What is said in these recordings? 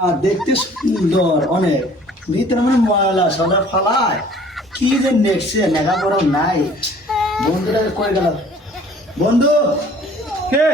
দেখতে সুন্দর অনেক, ভিতরে মানে ময়লা সদা ফালায় কি যে নেকছে লেখাপড়া নাই। বন্ধুরা কই গেল? বন্ধু কে?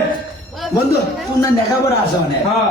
বন্ধু তোর না লেখাপড়া আছে অনেক, হ্যাঁ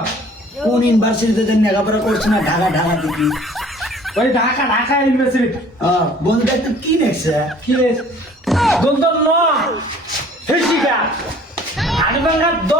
কোন ইউনিভার্সিটিতে যে লেখাপড়া করছে না? ঢাকা ঢাকা দিবি। ওই ঢাকা ইউনিভার্সিটি। বন্ধুটা একটু কি নেকছে? কি রে? দন্তন ন হিসিকা আনবাঙ্গা দ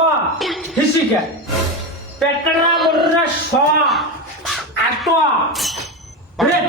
হিসিকা পেটরা বড়রা স আট রে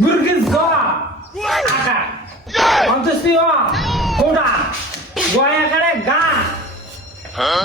বুর্গি জ আকা অন্তস্তিও কোডা গয়াকারে গা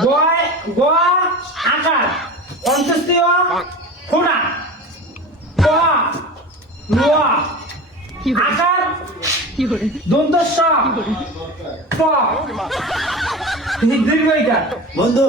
গয় গ আকার অন্তস্তিও কোডা ক লুয়া আকার দন্তস্ব প দীর্ঘইকার বন্ধু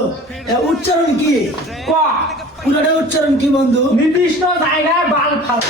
উচ্চারণ কি? ক পুরোটা উচ্চারণ কি বন্ধু? নির্দিষ্ট জায়গায় বাল ফালা